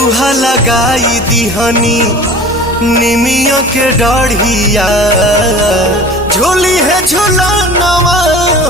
झुलुहा लगाई दिहनी निमिया के डढ़िया झोली है झुलनवा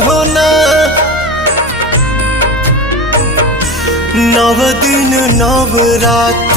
होना। नव दिन नव रात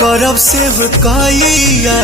करब सेवकाइया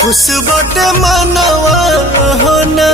खुश बटे मनवा होना।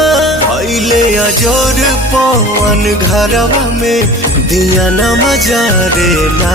अइले अजोर पवन घरवा में दिया न मजारे ना।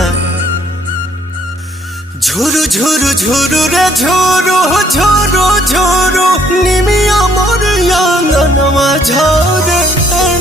झुरु झुरु झुरु रे झुरु झुरु झुरु निमिया मोर आंगनवा झरे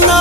ना।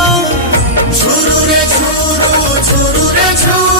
झुरु रे झुरु झुरु रे झुरु